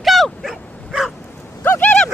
Where'd it go? Go get him!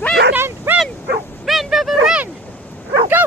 Run, then, run! Run, Boo Boo, run! Go!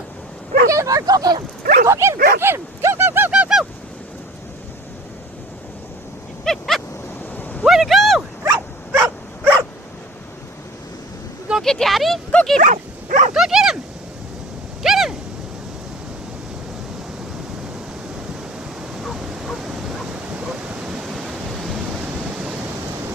Go get him, Art, go get him! Go get him, go get him! Go, go, go, go, go! Where'd it go? Go get Daddy? Go get him! Go get him! Get him!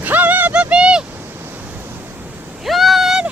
Come on, puppy! Come on!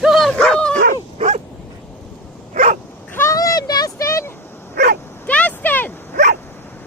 Good boy! Call him, Dustin! Dustin!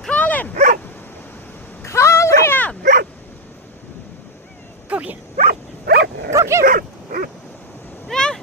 Call him! Call him! Go get him! Go get him! Yeah.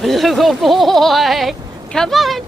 Little boy! Come on!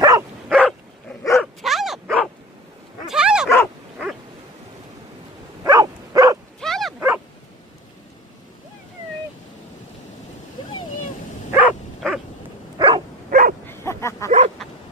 Tell him! Tell him! Tell him!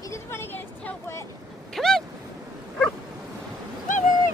He just want to get his tail wet. Come on! Come on!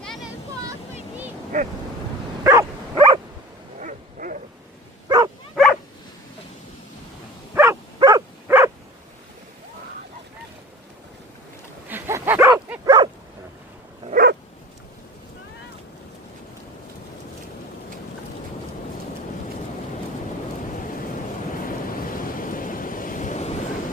Nana, pull off my teeth.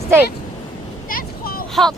Stay! That's called. Halt!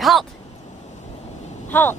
Halt! Halt!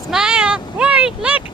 Smile! Worry! Look!